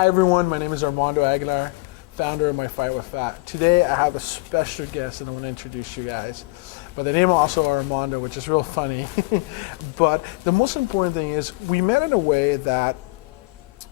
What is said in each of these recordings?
Hi everyone, my name is Armando Aguilar, founder of My Fight with Fat. Today I have a special guest and I want to introduce you guys. But the name also Armando, which is real funny. But the most important thing is we met in a way that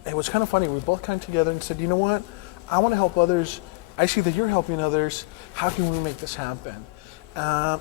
it was kind of funny. We both came together and said, you know what, I want to help others. I see that you're helping others. How can we make this happen?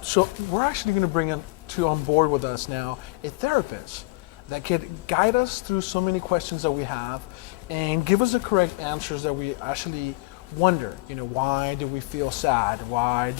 So we're actually going to bring on board with us now a therapist that could guide us through so many questions that we have and give us the correct answers that we actually wonder. You know, why do we feel sad? Why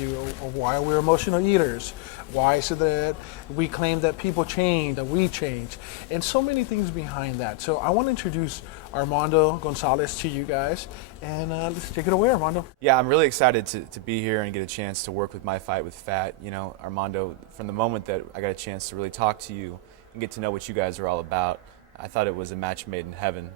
are we emotional eaters? Why is it that we claim that people change, that we change? And so many things behind that. So I want to introduce Armando Gonzalez to you guys, and let's take it away, Armando. Yeah, I'm really excited to be here and get a chance to work with My Fight with Fat. You know, Armando, from the moment that I got a chance to really talk to you and get to know what you guys are all about, I thought it was a match made in heaven.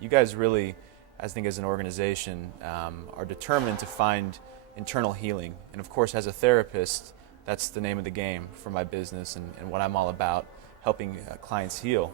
You guys really, I think as an organization, are determined to find internal healing. And of course, as a therapist, that's the name of the game for my business and what I'm all about, helping clients heal.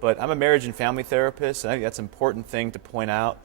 But I'm a marriage and family therapist, and I think that's an important thing to point out.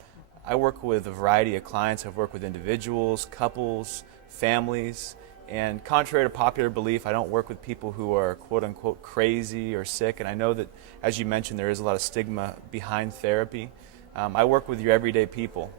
I work with a variety of clients. I've worked with individuals, couples, families, and contrary to popular belief, I don't work with people who are quote-unquote crazy or sick, and I know that, as you mentioned, there is a lot of stigma behind therapy. I work with your everyday people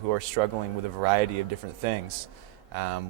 who are struggling with a variety of different things.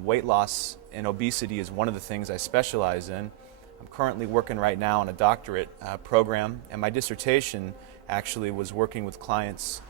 Weight loss and obesity is one of the things I specialize in. I'm currently working right now on a doctorate program, and my dissertation actually was working with clients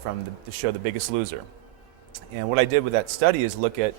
from the show The Biggest Loser. And what I did with that study is look at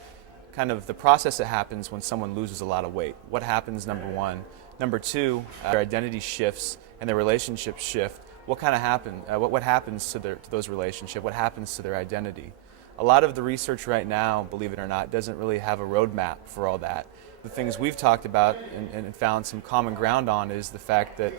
kind of the process that happens when someone loses a lot of weight. What happens, number one. Number two, their identity shifts and their relationships shift. What happens to those relationships? What happens to their identity? A lot of the research right now, believe it or not, doesn't really have a roadmap for all that. The things we've talked about and found some common ground on is the fact that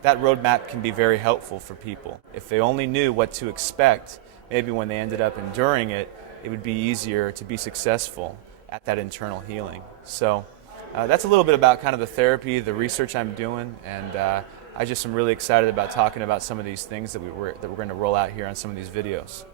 that roadmap can be very helpful for people. If they only knew what to expect, maybe when they ended up enduring it, it would be easier to be successful at that internal healing. So that's a little bit about kind of the therapy, the research I'm doing, and I just am really excited about talking about some of these things that we're going to roll out here on some of these videos.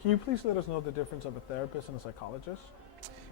Can you please let us know the difference of a therapist and a psychologist?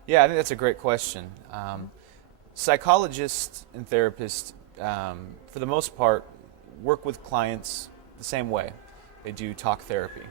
Yeah, I think that's a great question. Psychologists and therapists, for the most part, work with clients the same way. They do talk therapy.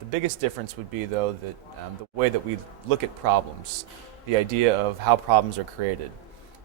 The biggest difference would be, though, that the way that we look at problems, the idea of how problems are created.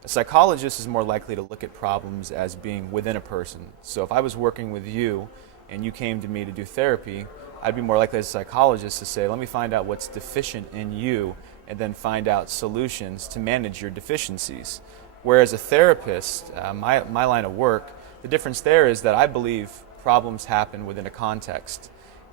A psychologist is more likely to look at problems as being within a person. So if I was working with you and you came to me to do therapy, I'd be more likely as a psychologist to say, let me find out what's deficient in you and then find out solutions to manage your deficiencies. Whereas a therapist, my line of work, the difference there is that I believe problems happen within a context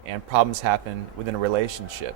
and problems happen within a relationship.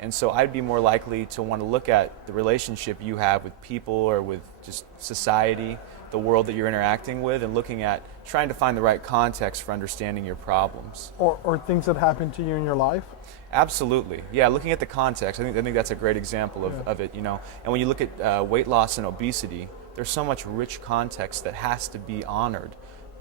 And so I'd be more likely to want to look at the relationship you have with people or with just society, the world that you're interacting with, and looking at trying to find the right context for understanding your problems. Or things that happen to you in your life? Absolutely. Yeah, looking at the context, I think that's a great example of it, you know. And when you look at weight loss and obesity, there's so much rich context that has to be honored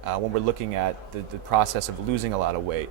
when we're looking at the process of losing a lot of weight,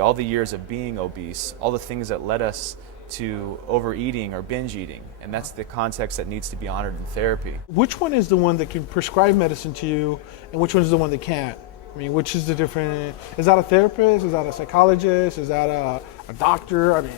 all the years of being obese, all the things that led us to overeating or binge eating, and that's the context that needs to be honored in therapy. Which one is the one that can prescribe medicine to you, and which one is the one that can't? I mean, which is the different? Is that a therapist? Is that a psychologist? Is that a doctor? I mean,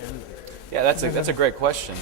yeah, that's a great question.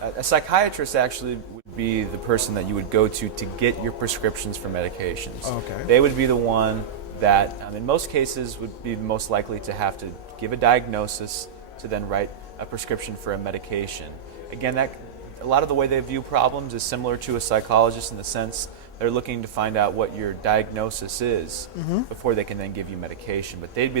A psychiatrist actually would be the person that you would go to get your prescriptions for medications. Okay. They would be the one that, in most cases, would be most likely to have to give a diagnosis to then write a prescription for a medication. Again, a lot of the way they view problems is similar to a psychologist in the sense they're looking to find out what your diagnosis is before they can then give you medication. But they'd be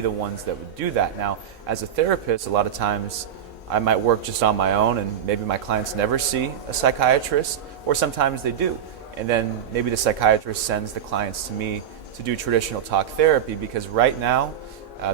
the ones that would do that. Now, as a therapist, a lot of times I might work just on my own and maybe my clients never see a psychiatrist, or sometimes they do. And then maybe the psychiatrist sends the clients to me to do traditional talk therapy, because right now,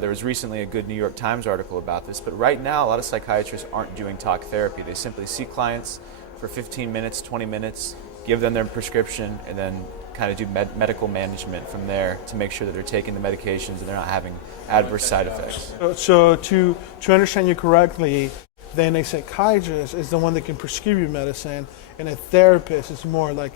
there was recently a good New York Times article about this, but right now a lot of psychiatrists aren't doing talk therapy. They simply see clients for 15 minutes, 20 minutes, give them their prescription, and then kind of do medical management from there to make sure that they're taking the medications and they're not having adverse side effects. So to understand you correctly, then a psychiatrist is the one that can prescribe you medicine, and a therapist is more like,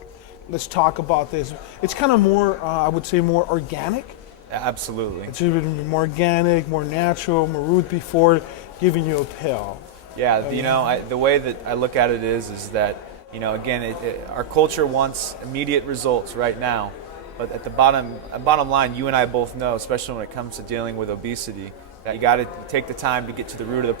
let's talk about this. It's kind of more, I would say, more organic. Absolutely. It's even more organic, more natural, more root before giving you a pill. Yeah, you know, the way that I look at it is that, you know, again, our culture wants immediate results right now, but at the bottom line, you and I both know, especially when it comes to dealing with obesity, that you got to take the time to get to the root of the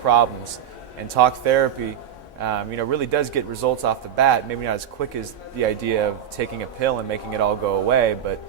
problems. And talk therapy, you know, really does get results off the bat. Maybe not as quick as the idea of taking a pill and making it all go away, but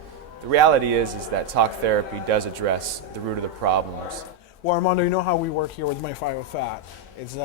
the reality is that talk therapy does address the root of the problems. Well, Armando, you know how we work here with My Fight with Fat. It's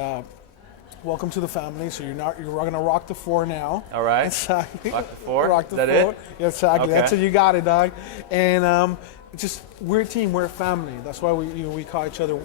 welcome to the family. So you're going to rock the floor now. All right. Exactly. Rock the floor. Rock the is that floor. it? Yeah, exactly. Okay. That's it. You got it, dog. And just we're a team. We're a family. That's why we call each other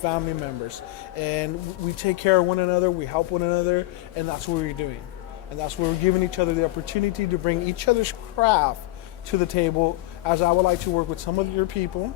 family members. And we take care of one another. We help one another, and that's what we're doing. And that's where we're giving each other the opportunity to bring each other's craft to the table. As I would like to work with some of your people,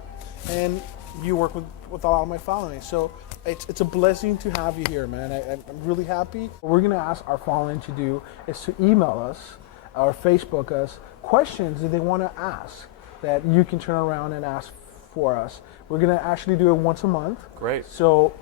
and you work with a lot of my following. So it's a blessing to have you here, man. I'm really happy. What we're gonna ask our following to do is to email us or Facebook us questions that they want to ask that you can turn around and ask for us. We're gonna actually do it once a month. Great. So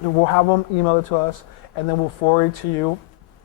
we'll have them email it to us, and then we'll forward it to you,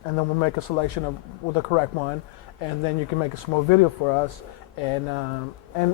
and then we'll make a selection with the correct one, and then you can make a small video for us and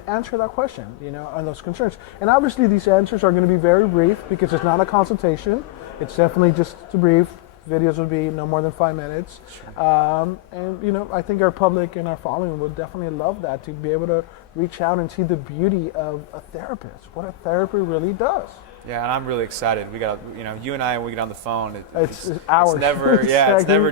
answer that question, and those concerns. And obviously these answers are going to be very brief because it's not a consultation. It's definitely just too brief. Videos would be no more than 5 minutes. Sure. And I think our public and our following would definitely love that, to be able to reach out and see the beauty of a therapist, what a therapy really does. Yeah, and I'm really excited. We got, you and I, when we get on the phone, it's hours. It's never, it's never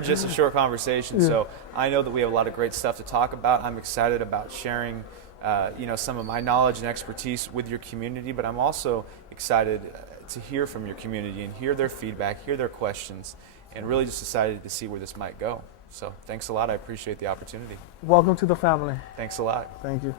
just a short conversation. Yeah. So I know that we have a lot of great stuff to talk about. I'm excited about sharing, some of my knowledge and expertise with your community, but I'm also excited to hear from your community and hear their feedback, hear their questions, and really just excited to see where this might go. So thanks a lot. I appreciate the opportunity. Welcome to the family. Thanks a lot. Thank you.